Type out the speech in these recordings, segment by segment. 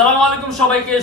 আসসালামু আলাইকুম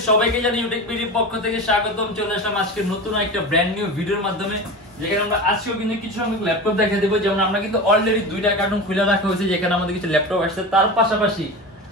সবাইকে জানি ইউটেকবিডি পক্ষ থেকে স্বাগতম। চলে আসলাম আজকে নতুন একটা ব্র্যান্ড নিউ ভিডিওর মাধ্যমে, যেখানে আমরা আজকেও কিন্তু কিছু সংখ্যক ল্যাপটপ দেখা দেবো। যেমন আমরা কিন্তু অলরেডি দুইটা কার্টুন খুলে রাখা হয়েছে, যেখানে আমাদের কিছু ল্যাপটপ আসছে। তার পাশাপাশি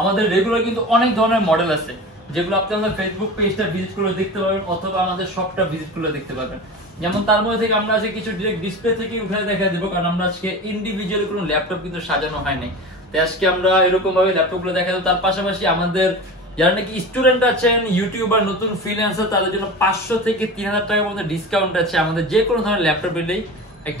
আমাদের রেগুলার কিন্তু অনেক ধরনের মডেল আছে, যেগুলো আপনি আমাদের ফেসবুক পেজটা ভিজিট করে দেখতে পারবেন অথবা আমাদের শপটা ভিজিট করে দেখতে পারবেন। যেমন তার মধ্যে থেকে আমরা আজকে কিছু ডিরেক্ট ডিসপ্লে থেকে উঠে দেখা দেবো, কারণ আমরা আজকে ইন্ডিভিজুয়াল কোনো ল্যাপটপ কিন্তু সাজানো হয়নি, তাই আজকে আমরা এরকম ভাবে ল্যাপটপগুলো দেখা দেবো। তার পাশাপাশি আমাদের যারা নাকি স্টুডেন্ট আছেন, ইউটিউবার, নতুন ফ্রিল্যান্সার, তাদের জন্য 500 থেকে 3000 টাকার মধ্যে ডিসকাউন্ট আছে। আমাদের যে কোনো ধরনের ল্যাপটপ নিলেই একটা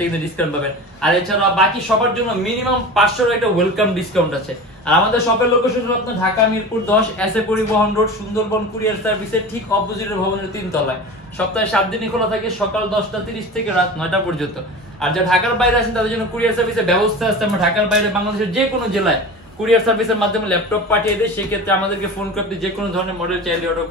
কিন্তু ডিসকাউন্ট পাবেন। আর এছাড়া বাকি সবার জন্য মিনিমাম 500 একটা ওয়েলকাম ডিসকাউন্ট আছে। আর আমাদের শপের লোকেশন হলো আপনার ঢাকা মিরপুর 10 এসএ পরিবহন রোড, সুন্দরবন কুরিয়ার সার্ভিসের ঠিক অপোজিটের ভবনের 3 তলায়। সপ্তাহে 7 দিনই খোলা থাকে, সকাল 10:30 থেকে রাত 9টা পর্যন্ত। আর যারা ঢাকার বাইরে আছেন তাদের জন্য কুরিয়ার সার্ভিসের ব্যবস্থা আছে। আমরা ঢাকার বাইরে বাংলাদেশের যে কোনো জেলায় কুরিয়ার সার্ভিসের মাধ্যমে ল্যাপটপ পাঠিয়ে দেয়। সেক্ষেত্রে আমাদেরকে ফোন করে আপনি যে কোনো ধরনের মডেল চাইলে অর্ডার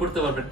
করতে পারবেন।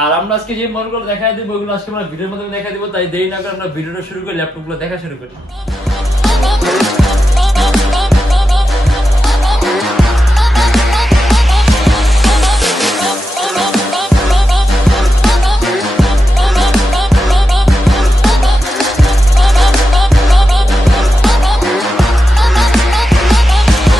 আর আমরা আজকে যে মডেলগুলো দেখাই দেবো, ওইগুলো আজকে আমরা ভিডিওর মাধ্যমে দেখাই দেবো। তাই দেরি না করে আমরা ভিডিওটা শুরু করি, ল্যাপটপগুলো দেখা শুরু করি।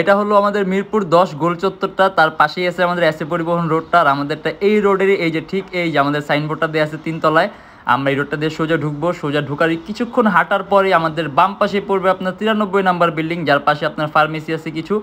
এটা হলো আমাদের মিরপুর 10 গোল চত্বরটা, তার পাশেই আছে আমাদের এসএ পরিবহন রোডটা। আর আমাদেরটা এই রোডেরই এই যে ঠিক এই যে আমাদের সাইনবোর্ডটা দেওয়া আছে 3 তলায়। আমরা এই রোডটা দিয়ে সোজা ঢুকবো। সোজা ঢুকার কিছুক্ষণ হাঁটার পরে আমাদের বাম পাশে পড়বে আপনার 93 নাম্বার বিল্ডিং, যার পাশে আপনার ফার্মেসি আছে কিছু,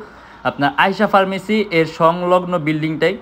আপনার আয়শা ফার্মেসি এর সংলগ্ন বিল্ডিংটাই।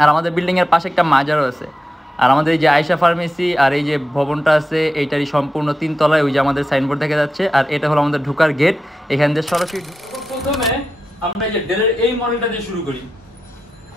আর আমাদের বিল্ডিংয়ের পাশে একটা মাজারও আছে। আর আমাদের এই যে আয়শা ফার্মেসি আর এই যে ভবনটা আছে এইটারই সম্পূর্ণ 3 তলায়, ওই যে আমাদের সাইনবোর্ড দেখা যাচ্ছে। আর এটা হলো আমাদের ঢোকার গেট, এখান দিয়ে সরাসরি। প্রথমে আমরা এই যে ডেলের এই মডেলটা দিয়ে শুরু করি।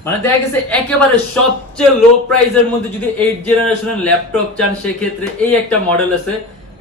মানে দেখা গেছে একেবারে সবচেয়ে লো প্রাইসের মধ্যে যদি 8 জেনারেশনের ল্যাপটপ চান, সেক্ষেত্রে এই একটা মডেল আছে।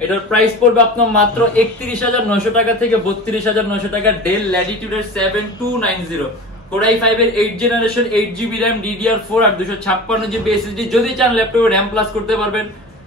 এটার প্রাইস পড়বে আপনার মাত্র 31,900 টাকা থেকে 32,900 টাকা। ডেল ল্যাটিটিউডের 7290 Core i5 এর 8 জেনারেশন, 8GB RAM, DDR4 আর 256GB SSD। যদি চান ল্যাপটপে RAM প্লাস করতে পারবেন,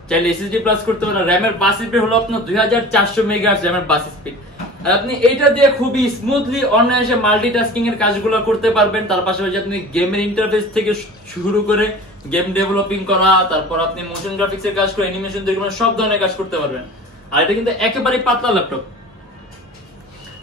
চাইলে SSD প্লাস করতে পারবেন। র্যামের বাস স্পিড হলো আপনার 2400 মেগাহার্টজ র্যামের বাস স্পিড। আর আপনি এইটা দিয়ে খুবই স্মুথলি অনায়াসে মাল্টিটাস্কিং এর কাজগুলো করতে পারবেন। তার পাশাপাশি আপনি গেমের ইন্টারফেস থেকে শুরু করে গেম ডেভেলপিং করা, তারপর আপনি মোশন গ্রাফিক্স এর কাজ করে অ্যানিমেশন তৈরি করা, সব ধরনের কাজ করতে পারবেন। আর এটা কিন্তু একেবারে পাতলা ল্যাপটপ।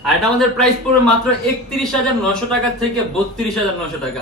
আর এটা আমাদের প্রাইস পড়বে মাত্র 31,900 টাকা থেকে 32,900 টাকা।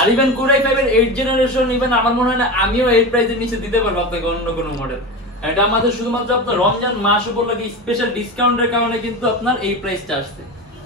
আর ইভেন Core i5 এর 8 জেনারেশন, ইভেন আমার মনে হয় না আমিও এই প্রাইসের নিচে দিতে পারবো আপনাকে অন্য কোনো মডেল। এটা আমাদের শুধুমাত্র আপনার রমজান মাস উপলক্ষে স্পেশাল ডিসকাউন্টের কারণে কিন্তু আপনার এই প্রাইসটা আসছে।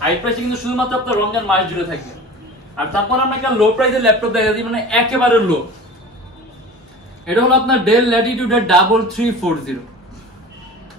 এই প্রাইসে কিন্তু শুধুমাত্র আপনার রমজান মাস জুড়ে থাকবে। আর তারপর আমরা একটা লো প্রাইসের ল্যাপটপ দেখা দিই, মানে একেবারে লো। এটা হলো আপনার ডেল ল্যাটিটিউডের 3340।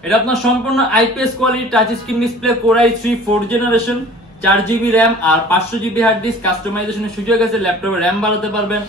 এটা আপনার সম্পূর্ণ IPS quality touch screen display, Core i3 4 generation, 4GB RAM আর 500GB হার্ড ডিস্ক। কাস্টমাইজেশনের সুযোগ আছে, ল্যাপটপে RAM বাড়াতে পারবেন,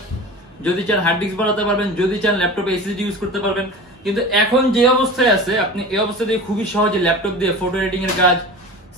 যদি চান হার্ড ডিস্ক বাড়াতে পারবেন, যদি চান ল্যাপটপে SSD ইউজ করতে পারবেন। কিন্তু এখন যে অবস্থায় আছে, আপনি এই অবস্থা দিয়ে খুবই সহজে ল্যাপটপ দিয়ে ফটো এডিটিং এর কাজ,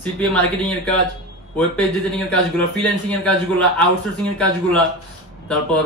সিপিএ মার্কেটিং এর কাজ, ওয়েব পেজ ডিজাইনিং এর কাজগুলো, ফ্রিল্যান্সিং এর কাজগুলো, আউটসোর্সিং এর কাজগুলো, তারপর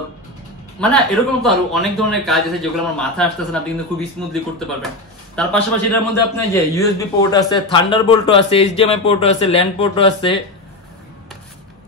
মানে এরকম তো আরো অনেক ধরনের কাজ আছে যেগুলো আমার মাথায় আসতেছে না, আপনি কিন্তু খুব স্মুথলি করতে পারবেন। তার পাশাপাশি এটার মধ্যে আপনার যে ইউএসবি পোর্ট আছে, থান্ডারবোল্টও আছে, এইচডিএমআই পোর্টও আছে, ল্যান্ড পোর্টও আছে,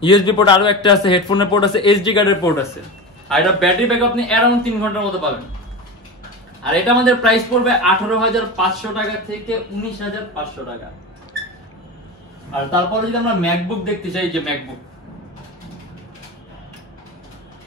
ইউএসবি পোর্ট আরো একটা আছে, হেডফোনের পোর্ট আছে, এসডি কার্ডের পোর্ট আছে। আর এটা ব্যাটারি ব্যাকআপ আপনি অ্যারাউন্ড 3 ঘন্টার মতো পাবেন। আর এটা আমাদের প্রাইস পড়বে 18,500 টাকা থেকে 19,500 টাকা। আর তারপরে যদি আমরা ম্যাকবুক দেখতে চাই, যে ম্যাকবুক,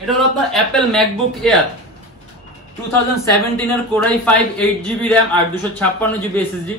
এটা হলো আপনার অ্যাপেল ম্যাকবুক এয়ার 2017 এর Core i5 8GB RAM আর 256GB SSD।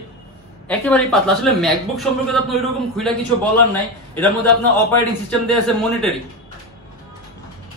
একেবারেই পাতলা। আসলে ম্যাকবুক সম্পর্কে আপনার ওইরকম খুইলা কিছু বলার নাই। এটার মধ্যে আপনার অপারেটিং সিস্টেম দেওয়া আছে monetary,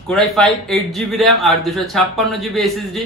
Core i5 8GB RAM আর 256GB SSD,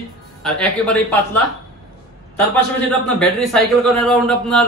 আর একেবারেই পাতলা। তার পাশাপাশি এটা আপনার ব্যাটারি সাইকেল করেন অ্যারাউন্ড আপনার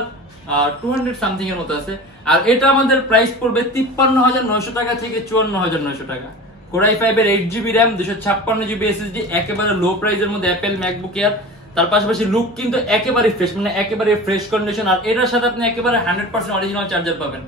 200 সামথিং এর মতো আছে। আর এটা আমাদের প্রাইস পড়বে 53,900 টাকা থেকে 54,900 টাকা। Core i5 এর 8GB RAM, 256GB SSD, একেবারে লো প্রাইসের মধ্যে অ্যাপেল ম্যাকবুক এয়ার। তার পাশাপাশি লুক কিন্তু একেবারে ফ্রেশ, মানে একেবারে ফ্রেশ কন্ডিশন। আর এটার সাথে আপনি একেবারে 100% অরিজিনাল চার্জার পাবেন।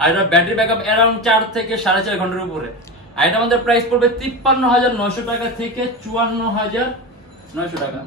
আর এটা ব্যাটারি ব্যাকআপ অ্যারাউন্ড 4 থেকে 4.5 ঘন্টার উপরে। আর এটা আমাদের প্রাইস পড়বে 53,900 টাকা থেকে 54,900 টাকা।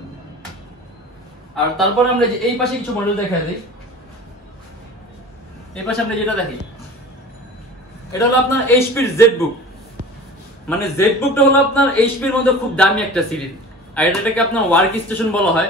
আর তারপরে আমরা যে এই পাশে কিছু মডেল দেখা দিই। এই পাশে আমরা যেটা দেখি, এটা হলো আপনার এইচপির জেডবুক, মানে জেডবুকটা হলো আপনার এইচপির মধ্যে খুব দামি একটা সিরিজ। আর এটাকে আপনার ওয়ার্ক স্টেশন বলা হয়,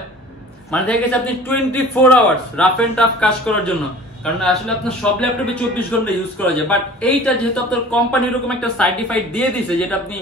মানে দেখা গেছে আপনি 24 আওয়ার্স রাফ এন্ড টাফ কাজ করার জন্য, কারণ আসলে আপনার সব ল্যাপটপে 24 ঘন্টা ইউজ করা যায়, বাট এইটা যেহেতু আপনার কোম্পানি এরকম একটা সার্টিফাইড দিয়ে দিয়েছে যেটা আপনি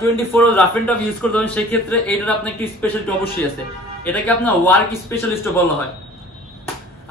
24 রাফ এন্ড টাফ ইউজ করতে পারেন, সেক্ষেত্রে এইটার আপনার একটি স্পেশালিটি অবশ্যই আছে, এটাকে আপনার ওয়ার্ক স্পেশালিস্ট বলা হয়।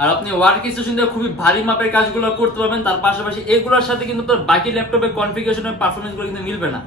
আর আপনি ওয়ার্ক স্টেশন দিয়ে খুবই ভারী মাপের কাজগুলো করতে পারবেন, তার পাশাপাশি এগুলোর সাথে কিন্তু আপনার বাকি ল্যাপটপের কনফিগারেশন এবং পারফরমেন্স গুলো কিন্তু মিলবে না।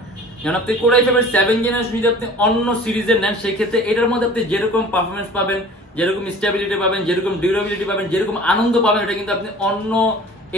যেমন আপনি Core i5 এর 7 জেনারেশন যদি আপনি অন্য সিরিজের নেন, সেই ক্ষেত্রে এটার মধ্যে আপনি যেরকম পারফরমেন্স পাবেন, যেরকম স্টেবিলিটি পাবেন, যেরকম ডিউরেবিলিটি পাবেন, যেরকম আনন্দ পাবেন, এটা কিন্তু আপনি অন্য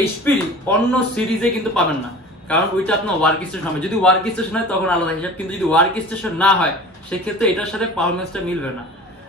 এইচপির অন্য সিরিজে কিন্তু পাবেন না, কারণ ওইটা আপনার ওয়ার্ক স্টেশন হবে। যদি ওয়ার্ক স্টেশন হয় তখন আলাদা হিসাব, কিন্তু যদি ওয়ার্ক স্টেশন না হয় সেক্ষেত্রে এটার সাথে পারফরমেন্সটা মিলবে না।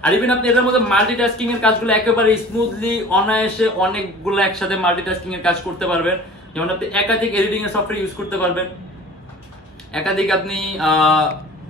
আর ইভেন আপনি এটার মধ্যে মাল্টিটাস্কিং এর কাজগুলো একেবারে স্মুথলি অনায়াসে অনেকগুলো একসাথে মাল্টিটাস্কিং এর কাজ করতে পারবেন। যেমন আপনি একাধিক এডিটিং এর সফটওয়্যার ইউজ করতে পারবেন, একাধিক আপনি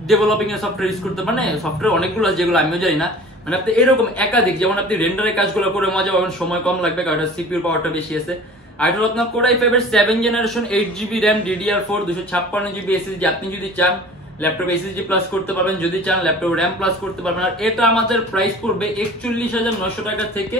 ডেভেলপিং এর সফটওয়্যার ইউজ করতে পারেন, সফটওয়্যার অনেকগুলো আছে যেগুলো আমিও জানি না, মানে আপনি এরকম একাধিক, যেমন আপনি রেন্ডারের কাজগুলো করে মজা পাবেন, সময় কম লাগবে কারণ সিপিইউর পাওয়ারটা বেশি আছে। আর এটা হলো আপনার Core i5 এর 7 generation 8GB RAM DDR4 256GB SSD, আপনি যদি চান ল্যাপটপ এসএসডি প্লাস করতে পারবেন, যদি চান ল্যাপটপ র্যাম প্লাস করতে পারবেন। আর এটা আমাদের প্রাইস পড়বে 41,900 টাকা থেকে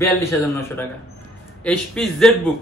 42,900 টাকা। এইচপি জেডবুক,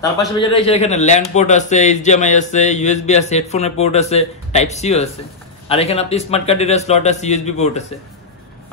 তার পাশাপাশি যেটা আছে এখানে ল্যান্ড পোর্ট আছে, এইচডিএমআই আছে, ইউএসবি আছে, হেডফোনের পোর্ট আছে, টাইপ সিও আছে, আর এখানে আপনি স্মার্ট কার্ডের স্লট আছে, ইউএসবি পোর্ট আছে।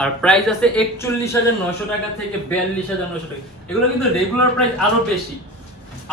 আর প্রাইস আছে 41,900 টাকা থেকে 42,900 টাকা। এগুলো কিন্তু রেগুলার প্রাইস আরো বেশি,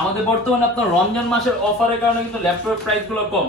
আমাদের বর্তমানে আপনার রমজান মাসের অফারের কারণে কিন্তু ল্যাপটপের প্রাইস গুলো কম।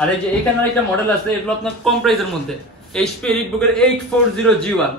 আর এই যে এখানে একটা মডেল আছে, এগুলো আপনার কম প্রাইসের মধ্যে, এইচপি এলিটবুকের 840G1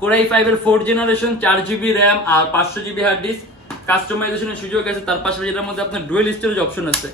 Core i5 এর 4 জেনারেশন 4GB RAM আর 500GB হার্ড ডিস্ক, কাস্টমাইজেশনের সুযোগ আছে। তার পাশাপাশি এটার মধ্যে আপনার ডুয়েল স্টোরেজ অপশন আছে,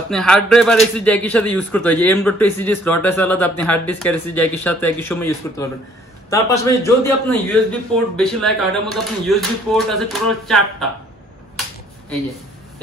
আপনি হার্ড ড্রাইভ আর এসএসডি একই সাথে ইউজ করতে হয়, যে M.2 এসএসডি স্লট আছে আলাদা, আপনি হার্ড ডিস্ক আর এসএসডি একই সাথে একই সময় ইউজ করতে পারবেন। তার পাশাপাশি যদি আপনার ইউএসবি পোর্ট বেশি লাগে, কারণ এটার মধ্যে আপনার ইউএসবি পোর্ট আছে টোটাল 4টা, এই যে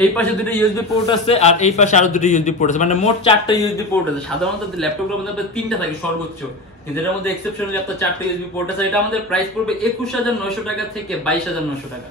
এই পাশে দুটো ইউএসবি পোর্ট আছে আর এই পাশে আরো দুটো ইউএসবি পোর্ট আছে, মানে মোট 4টা ইউএসবি পোর্ট আছে। সাধারণত ল্যাপটপগুলোর মধ্যে আপনার 3টা থাকে সর্বোচ্চ, কিন্তু এটার মধ্যে এক্সেপশনালি আপনার 4টা ইউএসবি পোর্ট আছে। এটা আমাদের প্রাইস পড়বে 21,900 টাকা থেকে 22,900 টাকা।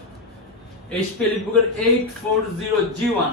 HP এলিটবুকের 840G1।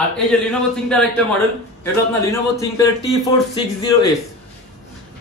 আর এই যে Lenovo ThinkPad একটা মডেল, এটা আপনার Lenovo ThinkPad T460S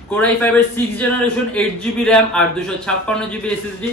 Core i5 এর 6 জেনারেশন 8GB RAM আর 256GB SSD,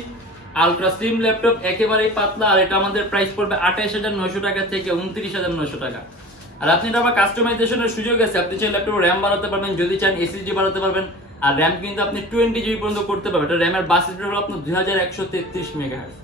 ultra slim laptop, একেবারেই পাতলা। আর এটা আমাদের প্রাইস পড়বে 28,900 টাকা থেকে 29,900 টাকা। আর আপনি এটা আবার কাস্টমাইজেশনের সুযোগ আছে, আপনি চাইলে ল্যাপটপ র্যাম বাড়াতে পারবেন, যদি চান এসএসডি বাড়াতে পারবেন। আর র্যাম কিন্তু আপনি 20GB পর্যন্ত করতে পারবেন, এটা র্যামের বাস স্পিড হলো আপনার 2133 মেগাহার্টজ।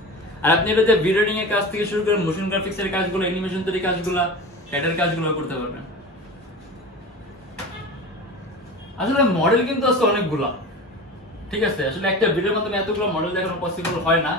আর আপনি এটাতে ভিডিও এডিটিং এর কাজ থেকে শুরু করে মোশন গ্রাফিক্স এর কাজগুলো, অ্যানিমেশন তৈরির কাজগুলো, এটার কাজগুলো করতে পারবেন। আসলে মডেল কিন্তু আছে অনেকগুলা, ঠিক আছে, আসলে একটা ভিডিওর মাধ্যমে এতগুলো মডেল দেখানো পসিবল হয় না,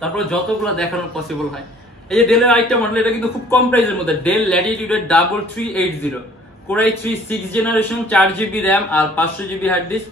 তারপরে যতগুলো দেখানো পসিবল হয়। এই যে ডেলের আরেকটা মডেল, এটা কিন্তু খুব কম প্রাইসের মধ্যে, del Latitude 3380 Core i3 6 generation 4GB RAM আর 500GB হার্ড ডিস্ক।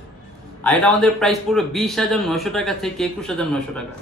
আর এটা আমাদের প্রাইস পড়বে 20,900 টাকা থেকে 21,900 টাকা।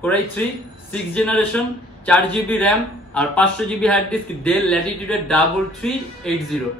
Core i3 6 generation 4GB RAM আর 500GB hard disk, Dell Latitude 3380।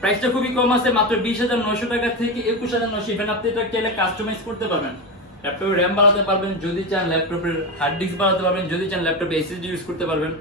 প্রাইসটা খুবই কম আছে, মাত্র 20,900 টাকা থেকে 21,900। ইভেন আপনি এটা চাইলে কাস্টমাইজ করতে পারবেন, ল্যাপটপের র্যাম বাড়াতে পারবেন, যদি চান ল্যাপটপের হার্ড ডিস্ক বাড়াতে পারবেন, যদি চান ল্যাপটপে এসএসডি ইউজ করতে পারবেন।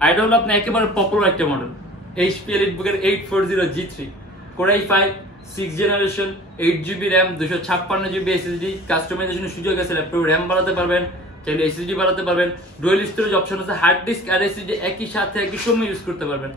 আর এটা হলো আপনার একেবারে পপুলার একটা মডেল, এইচপি এলিটবুকের 840G3 Core i5 6 generation 8GB RAM 256GB SSD, কাস্টমাইজেশনের সুযোগ আছে, ল্যাপটপের র্যাম বাড়াতে পারবেন, চাইলে এসএসডি বাড়াতে পারবেন, ডুয়েল স্টোরেজ অপশন আছে, হার্ড ডিস্ক আর এসএসডি একই সাথে একই সময় ইউজ করতে পারবেন।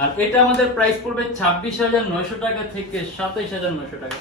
আর এটা আমাদের প্রাইস পড়বে 26,900 টাকা থেকে 27,900 টাকা।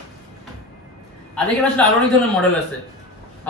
আর এখানে আসলে আরো অনেক ধরনের মডেল আছে,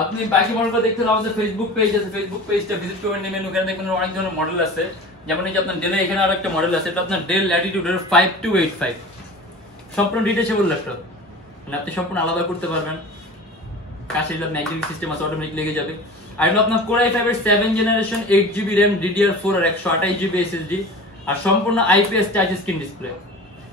আপনি বাকি মডেলগুলো দেখতে হলে আমাদের ফেসবুক পেজ আছে, ফেসবুক পেজটা ভিজিট করবেন, নেবেন, ওখানে দেখবেন অনেক ধরনের মডেল আছে। যেমন এই যে আপনার ডেলে এখানে আরো একটা মডেল আছে, এটা আপনার ডেল ল্যাটিটিউডের 5285, সম্পূর্ণ ডিটেচেবল ল্যাপটপ, মানে আপনি সম্পূর্ণ আলাদা করতে পারবেন, কাছে আপনি ম্যাগনেটিক সিস্টেম আছে, অটোমেটিক লেগে যাবে। আর এটা আপনার Core i5 এর 7 জেনারেশন 8GB RAM DDR4 আর 128GB SSD, আর সম্পূর্ণ আইপিএস টাচ স্ক্রিন ডিসপ্লে।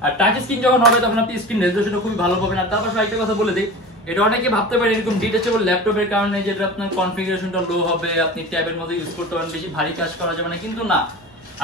আর টাচ স্ক্রিন যখন হবে তখন আপনি স্ক্রিন রেজোলিউশনটা খুবই ভালো পাবেন। আর তারপর একটা কথা বলে দিই, এটা অনেকে ভাবতে পারে এরকম ডিটেচেবল ল্যাপটপের কারণে যেটা আপনার কনফিগারেশনটা লো হবে, আপনি ট্যাবের মধ্যে ইউজ করতে পারবেন, বেশি ভারী কাজ করা যাবে না, কিন্তু না,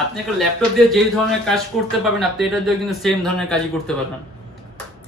আপনি একটা ল্যাপটপ দিয়ে যেই ধরনের কাজ করতে পারবেন আপনি এটা দিয়ে কিন্তু সেম ধরনের কাজই করতে পারবেন।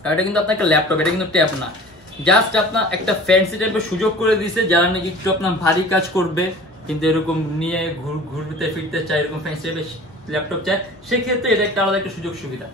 আর এটা কিন্তু আপনার একটা ল্যাপটপ, এটা কিন্তু ট্যাব না। জাস্ট আপনার একটা ফ্যান্সি টাইপের সুযোগ করে দিয়েছে, যারা নাকি একটু আপনার ভারী কাজ করবে কিন্তু এরকম নিয়ে ঘুরতে ফিরতে চায়, এরকম ফ্যান্সি টাইপের ল্যাপটপ চায়, সেক্ষেত্রে এটা একটা আলাদা একটা সুযোগ সুবিধা।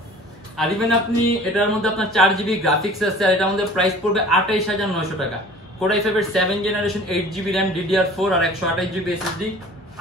আর ইভেন আপনি এটার মধ্যে আপনার 4GB গ্রাফিক্স আছে, আর এটা আমাদের প্রাইস পড়বে 28,900 টাকা। Core i5 এর 7 জেনারেশন 8GB RAM DDR4 আর 128GB SSD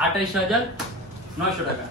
28,900 টাকা।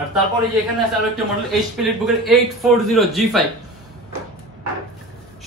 আর তারপরে যে এখানে আছে আরো একটা মডেল HP লিটবুকের 840G5,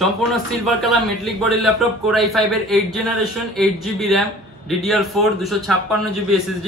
সম্পূর্ণ silver colour metallic body laptop, Core i5 এর 8 generation 8GB RAM DDR4 256GB SSD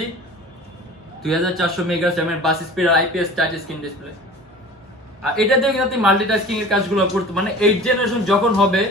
2400 megahertz RAM bus speed আর IPS টাচ স্ক্রিন ডিসপ্লে। আর এটা দিয়ে কিন্তু আপনি মাল্টিটাস্কিং এর কাজগুলো করতে, মানে 8 জেনারেশন যখন হবে,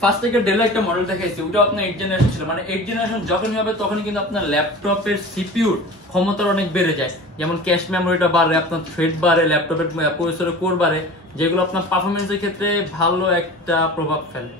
ফার্স্ট থেকে ডেল একটা মডেল দেখাইছি, ওটা আপনার 8 জেনারেশন ছিল, মানে 8 জেনারেশন যখনই হবে তখনই কিন্তু আপনার ল্যাপটপের সিপিইউর ক্ষমতা অনেক বেড়ে যায়, যেমন ক্যাশ মেমোরিটা বাড়ে, আপনার থ্রেড বাড়ে, ল্যাপটপের প্রসেসরের কোর বাড়ে, যেগুলো আপনার পারফরমেন্সের ক্ষেত্রে ভালো একটা প্রভাব ফেলে।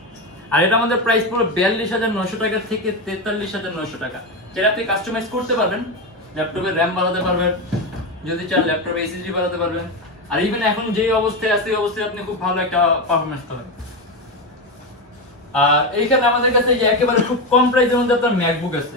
আর এটা আমাদের প্রাইস পুরো 42,900 টাকা থেকে 43,900 টাকা, যেটা আপনি কাস্টমাইজ করতে পারবেন, ল্যাপটপের র্যাম বাড়াতে পারবেন, যদি চান ল্যাপটপে এসএসডি বাড়াতে পারবেন। আর ইভেন এখন যে অবস্থায় আছে এই অবস্থায় আপনি খুব ভালো একটা পারফরমেন্স পাবেন। আর এইখানে আমাদের কাছে যে একেবারে খুব কম প্রাইসের মধ্যে আপনার ম্যাকবুক আছে,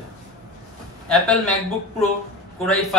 Apple MacBook pro Core i5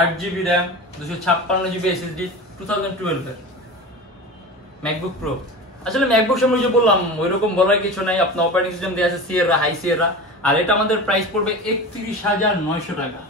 8GB RAM 256GB SSD 2012 এর ম্যাকবুক প্রো। আসলে ম্যাকবুক সম্বন্ধে বললাম ওইরকম বলার কিছু নাই, আপনার অপারেটিং সিস্টেম দেয়া আছে সিয়েরা, হাই সিয়েরা, আর এটা আমাদের প্রাইস পড়বে 31,900 টাকা।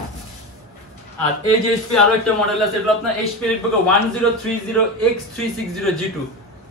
আর এই যে HP আরো একটা মডেল আছে, এটা আপনার HP লিটবুক 1030X360G2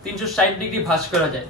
360 ডিগ্রি ভাঁজ করা যায়,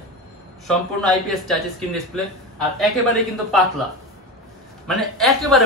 সম্পূর্ণ IPS টাচ স্ক্রিন ডিসপ্লে, আর একেবারে কিন্তু পাতলা, মানে একেবারে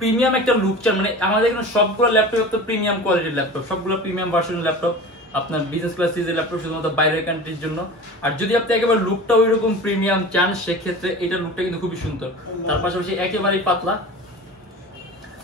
প্রিমিয়াম একটা লুক চান। মানে আমাদের এখানে সবগুলো ল্যাপটপ তো প্রিমিয়াম কোয়ালিটির ল্যাপটপ, সবগুলো প্রিমিয়াম ভার্সনের ল্যাপটপ, আপনার বিজনেস ক্লাস সিরিজের ল্যাপটপ শুধুমাত্র বাইরের কান্ট্রির জন্য। আর যদি আপনি একেবারে লুকটা ওইরকম প্রিমিয়াম চান, সেক্ষেত্রে এটার লুকটা কিন্তু খুবই সুন্দর, তার পাশাপাশি একেবারেই পাতলা।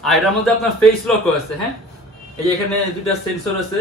আর এটার মধ্যে আপনার ফেস লকও আছে, হ্যাঁ, এই যে এখানে দুটা সেন্সর আছে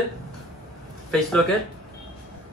ফেস লকের,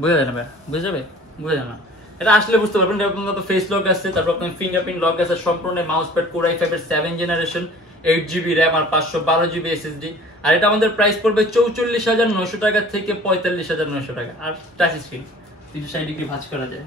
বোঝা যায় না ভাই? বোঝা যাবে? বোঝা যায় না, এটা আসলে বুঝতে পারবেন। আপনার ফেস লক আছে, তারপর আপনার ফিঙ্গারপ্রিন্ট লক আছে, সম্পূর্ণ মাউস প্যাড Core i5 এর 7 জেনারেশন 8GB RAM আর 512GB SSD। আর এটা আমাদের প্রাইস পড়বে 44,900 টাকা থেকে 45,900 টাকা। আর টাচ স্ক্রিন 360 ডিগ্রি ভাঁজ করা যায়।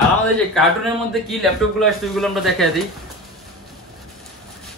আর আমাদের যে কার্টুনের মধ্যে কি ল্যাপটপগুলো আসছে ওইগুলো আমরা দেখাই দিই।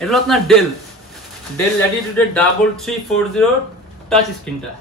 এটা আপনার ডেল ল্যাটিটিউডের 3340 টাচ স্ক্রিনটা,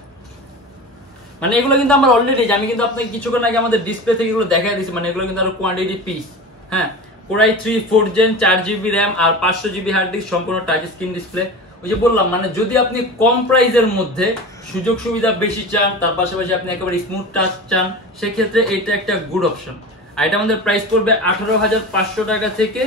মানে এগুলো কিন্তু আমার অলরেডি, আমি কিন্তু আপনাকে কিছুক্ষণ আগে আমাদের ডিসপ্লে থেকে এগুলো দেখাই দিয়েছি, মানে এগুলো কিন্তু আরো কোয়ান্টিটি পিস। হ্যাঁ, Core i3 4th Gen 4GB RAM আর 500GB হার্ড ডিস্ক, সম্পূর্ণ টাচ স্ক্রিন ডিসপ্লে। ওই যে বললাম, মানে যদি আপনি কম প্রাইসের মধ্যে সুযোগ সুবিধা বেশি চান, তার পাশাপাশি আপনি একেবারে স্মুথ টাচ চান, সেক্ষেত্রে এটা একটা গুড অপশন। আর এটা আমাদের প্রাইস পড়বে 18,500 টাকা থেকে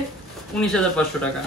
19,500 টাকা।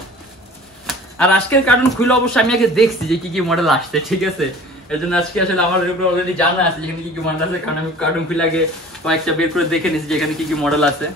আর আজকের কার্টুন খুলে অবশ্যই আমি আগে দেখছি যে কি কি মডেল আসছে, ঠিক আছে, এর জন্য আজকে আসলে আমার অলরেডি জানা আছে যেখানে কি কি মডেল আছে, কারণ আমি কার্টুন খুলে আগে কয়েকটা বের করে দেখে নিয়েছি যে এখানে কি কি মডেল আছে।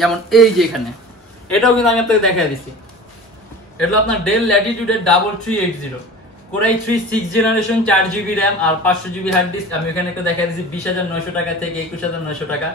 যেমন এই যে এখানে, এটাও কিন্তু আমি আপনাকে দেখাই দিচ্ছি, এটা আপনার ডেল ল্যাটিটিউডের 3380 Core i3 6 generation 4GB RAM আর 500GB হার্ড ডিস্ক। আমি এখানে একটা দেখাই দিচ্ছি 20,900 টাকা থেকে 21,900 টাকা।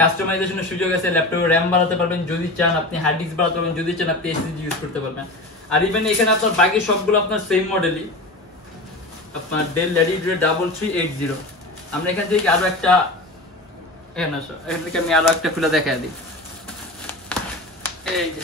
কাস্টমাইজেশনের সুযোগ আছে, ল্যাপটপে RAM বাড়াতে পারবেন যদি চান, আপনি হার্ড ডিস্ক বাড়াতে পারবেন যদি চান, আপনি এসএসডি ইউজ করতে পারবেন। আর ইভেন এখানে আপনার বাকি সবগুলো আপনার সেম মডেলই, আপনার ডেল ল্যাটিটিউড 3380। আমরা এখান থেকে আরো একটা, এখান থেকে আমি আরো একটা খুলে দেখাই দিই। এই যে,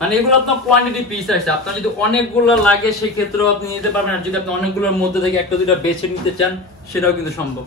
মানে এগুলো আপনার কোয়ান্টিটি পিস আছে, আপনার যদি অনেকগুলো লাগে সেক্ষেত্রেও আপনি নিতে পারবেন, আর যদি আপনি অনেকগুলোর মধ্যে থেকে একটা দুইটা বেছে নিতে চান সেটাও কিন্তু সম্ভব।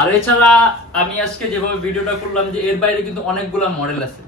আর এছাড়া আমি আজকে যেভাবে ভিডিওটা করলাম, যে এর বাইরে কিন্তু অনেকগুলো মডেল আছে,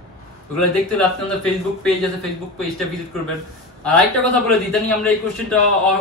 ওগুলো দেখতে হলে আপনি আমাদের ফেসবুক পেজ আছে, ফেসবুক পেজটা ভিজিট করবেন। আর আরেকটা কথা বলে দিই, জানি আমরা এই কোশ্চেনটা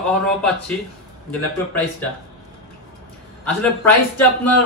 অহরহ পাচ্ছি যে ল্যাপটপ প্রাইসটা, আসলে প্রাইসটা আপনার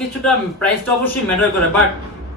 কিছুটা প্রাইসটা অবশ্যই ম্যাটার করে, বাট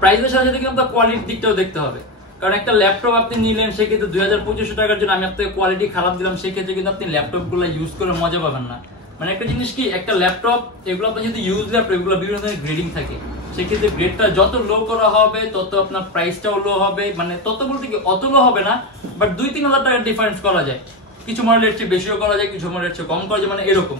প্রাইসের সাথে সাথে কিন্তু আপনার কোয়ালিটির দিকটাও দেখতে হবে। কারণ একটা ল্যাপটপ আপনি নিলেন, সেক্ষেত্রে 2,500 টাকার জন্য আমি আপনাকে কোয়ালিটি খারাপ দিলাম, সেক্ষেত্রে কিন্তু আপনি ল্যাপটপগুলো ইউজ করে মজা পাবেন না। মানে একটা জিনিস কি, একটা ল্যাপটপ এগুলো আপনার যদি ইউজ ল্যাপটপ, এগুলো বিভিন্ন ধরনের গ্রেডিং থাকে, সেক্ষেত্রে গ্রেডটা যত লো করা হবে তত আপনার প্রাইসটাও লো হবে, মানে তত বলতে কি অত লো হবে না, বাট 2-3 হাজার টাকার ডিফারেন্স করা যায়। কিছু মডেলের চেয়ে বেশিও করা যায়, কিছু মডেলের চেয়ে কম করা যায়, মানে এরকম।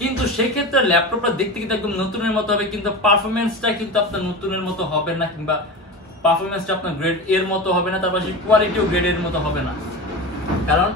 কিন্তু সেক্ষেত্রে ল্যাপটপটা দেখতে কিন্তু একদম নতুনের মতো হবে, কিন্তু পারফরমেন্সটা কিন্তু আপনার নতুনের মতো হবে না, কিংবা পারফরমেন্সটা আপনার গ্রেড এর মতো হবে না, তারপর কোয়ালিটিও গ্রেড এর মতো হবে না। কারণ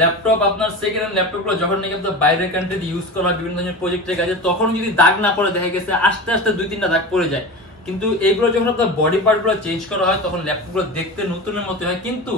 ল্যাপটপ আপনার সেকেন্ড হ্যান্ড ল্যাপটপগুলো যখন নাকি আপনার বাইরের কান্ট্রিতে ইউজ করা হয় বিভিন্ন ধরনের প্রজেক্টের কাজে, তখন যদি দাগ না পড়ে দেখা গেছে আস্তে আস্তে 2-3টা দাগ পড়ে যায়। কিন্তু এইগুলো যখন আপনার বডি পার্টগুলো চেঞ্জ করা হয় তখন ল্যাপটপগুলো দেখতে নতুনের মতো হয়। কিন্তু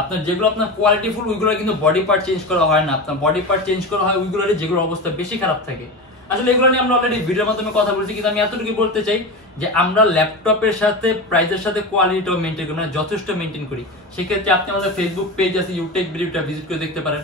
আপনার যেগুলো আপনার কোয়ালিটিফুল ওইগুলো কিন্তু বডি পার্ট চেঞ্জ করা হয় না, আপনার বডি পার্ট চেঞ্জ করা হয় ওইগুলোর যেগুলো অবস্থা বেশি খারাপ থাকে। আসলে এগুলো নিয়ে আমরা অলরেডি ভিডিওর মাধ্যমে কথা বলছি, কিন্তু আমি এতটুকু বলতে চাই যে আমরা ল্যাপটপের সাথে প্রাইসের সাথে কোয়ালিটিটাও মেনটেন করি, মানে যথেষ্ট মেনটেন করি। সেক্ষেত্রে আপনি আমাদের ফেসবুক পেজ আছে ইউটেকবিডিটা ভিজিট করে দেখতে পারেন,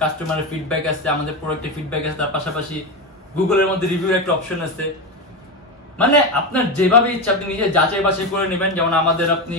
কাস্টমারের ফিডব্যাক আছে, আমাদের প্রোডাক্টের ফিডব্যাক আছে, তার পাশাপাশি গুগলের মধ্যে রিভিউর একটা অপশন আছে। মানে আপনার যেভাবে ইচ্ছা আপনি নিজে যাচাই বাছাই করে নেবেন। যেমন আমাদের আপনি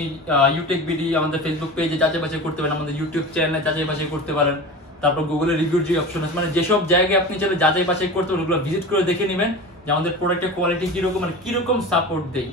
ইউটেকবিডি আমাদের ফেসবুক পেজে যাচাই বাছাই করতে পারেন, আমাদের ইউটিউব চ্যানেলে যাচাই বাছাই করতে পারেন, তারপর গুগলের রিভিউর যে অপশন আছে, মানে যেসব জায়গায় আপনি চাইলে যাচাই বাছাই করতে পারেন ওগুলো ভিজিট করে দেখে নেবেন যে আমাদের প্রোডাক্টের কোয়ালিটি কিরকম, মানে কিরকম সাপোর্ট দেই।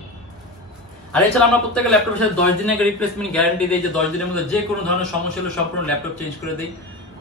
আর এছাড়া আমরা প্রত্যেকটা ল্যাপটপের সাথে 10 দিনের একটা রিপ্লেসমেন্ট গ্যারান্টি দিই, যে 10 দিনের মধ্যে যে কোনো ধরনের সমস্যা হলে সম্পূর্ণ ল্যাপটপ চেঞ্জ করে দিই,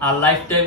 আর lifetime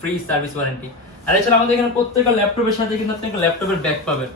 free service warranty. আর এছাড়া আমাদের এখানে প্রত্যেকটা ল্যাপটপের সাথে কিন্তু আপনি একটা ল্যাপটপের ব্যাগ পাবেন,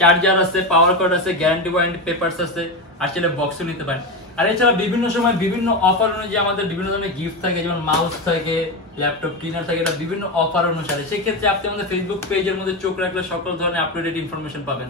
চার্জার আছে, পাওয়ার কর্ড আছে, গ্যারান্টি ওয়ারেন্টি পেপারস আছে, আর সেটা বক্সও নিতে পারেন। আর এছাড়া বিভিন্ন সময় বিভিন্ন অফার অনুযায়ী আমাদের বিভিন্ন ধরনের গিফট থাকে, যেমন মাউস থাকে, ল্যাপটপ ক্লিনার থাকে, এটা বিভিন্ন অফার অনুসারে। সেক্ষেত্রে আপনি আমাদের ফেসবুক পেজের মধ্যে চোখ রাখলে সকল ধরনের আপডেটেড ইনফরমেশন পাবেন।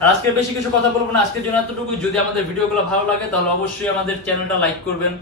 আর আজকে বেশি কিছু কথা বলবো না, আজকের জন্য এতটুকু। যদি আমাদের ভিডিওগুলো ভালো লাগে তাহলে অবশ্যই আমাদের চ্যানেলটা লাইক করবেন,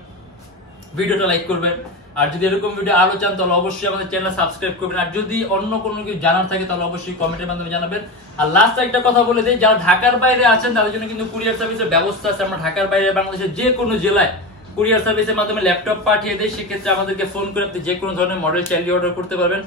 ভিডিওটা লাইক করবেন। আর যদি এরকম ভিডিও আরো চান তাহলে অবশ্যই আমাদের চ্যানেল সাবস্ক্রাইব করবেন। আর যদি অন্য কোনো কিছু জানার থাকে তাহলে অবশ্যই কমেন্টের মাধ্যমে জানাবেন। আর লাস্ট একটা কথা বলে দেই, যারা ঢাকার বাইরে আছেন তাদের জন্য কিন্তু কুরিয়ার সার্ভিসের ব্যবস্থা আছে। আমরা ঢাকার বাইরে বাংলাদেশের যে কোনো জেলায় কুরিয়ার সার্ভিসের মাধ্যমে ল্যাপটপ পাঠিয়ে দেই। সেক্ষেত্রে আমাদেরকে ফোন করে আপনি যে কোনো ধরনের মডেল চাইলে অর্ডার করতে পারবেন।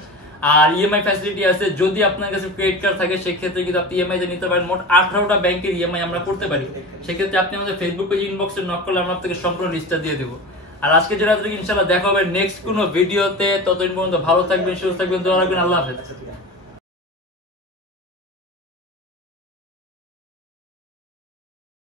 আর ইএমআই ফ্যাসিলিটি আছে, যদি আপনার কাছে ক্রেডিট কার্ড থাকে সেক্ষেত্রে কিন্তু আপনি ইএমআই তে নিতে পারেন। মোট 18টা ব্যাংকের ইএমআই আমরা করতে পারি। সেক্ষেত্রে আপনি আমাদের ফেসবুক পেজ ইনবক্সে নক করলে আমরা আপনাকে সম্পূর্ণ লিস্টটা দিয়ে দেবো। আর আজকে যেটা ইনশাআল্লাহ দেখা হবে নেক্সট কোনো ভিডিওতে। ততদিন পর্যন্ত ভালো থাকবেন, সুস্থ থাকবেন, দোয়া রাখবেন। আল্লাহ হাফেজ।